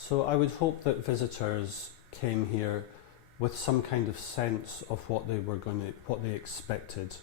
So I would hope that visitors came here with some kind of sense of what they expected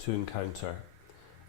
to encounter.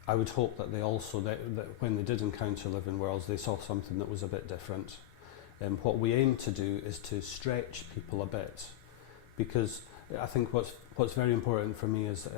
I would hope that they also, that when they did encounter Living Worlds, they saw something that was a bit different. What we aim to do is to stretch people a bit, because I think what's very important for me is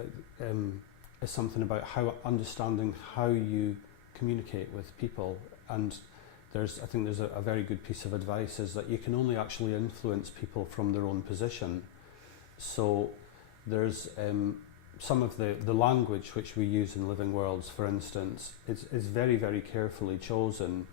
something about understanding how you communicate with people. And I think there's a very good piece of advice is that you can only actually influence people from their own position. So there's some of the language which we use in Living Worlds, for instance, is very, very carefully chosen.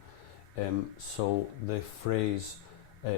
So the phrase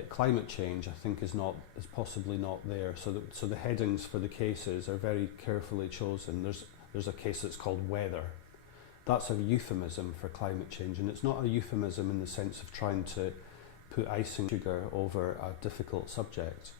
climate change, I think, is possibly not there. So the headings for the cases are very carefully chosen. There's a case that's called weather. That's a euphemism for climate change, and it's not a euphemism in the sense of trying to put icing sugar over a difficult subject.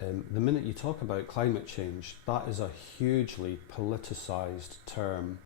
The minute you talk about climate change, that is a hugely politicised term.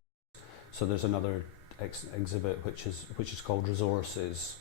So there's another exhibit which is called Resources.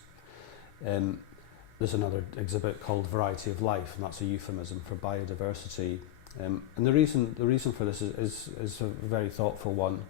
There's another exhibit called Variety of Life, and that's a euphemism for biodiversity. And the reason for this is a very thoughtful one.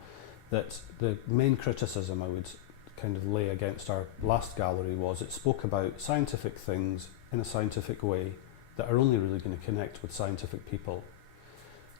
That the main criticism I would kind of lay against our last gallery was it spoke about scientific things in a scientific way that are only really going to connect with scientific people.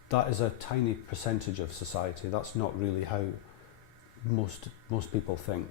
That is a tiny percentage of society. That's not really how most people think.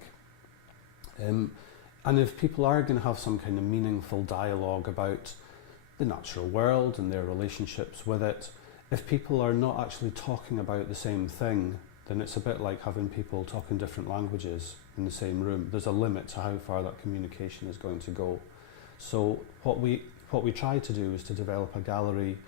And if people are going to have some kind of meaningful dialogue about the natural world and their relationships with it, if people are not actually talking about the same thing, then it's a bit like having people talking different languages in the same room. There's a limit to how far that communication is going to go. So what we tried to do was to develop a gallery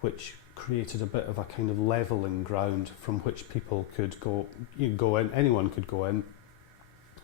which created a bit of a kind of levelling ground from which people could go in, anyone could go in,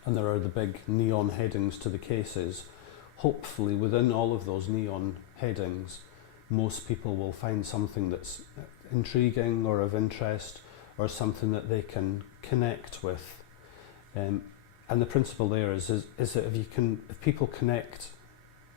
and there are the big neon headings to the cases. Hopefully within all of those neon headings, most people will find something that's intriguing or of interest, or something that they can connect with. And the principle there is that if people connect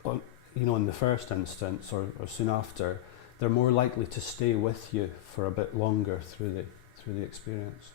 on, in the first instance or soon after, they're more likely to stay with you for a bit longer through the experience.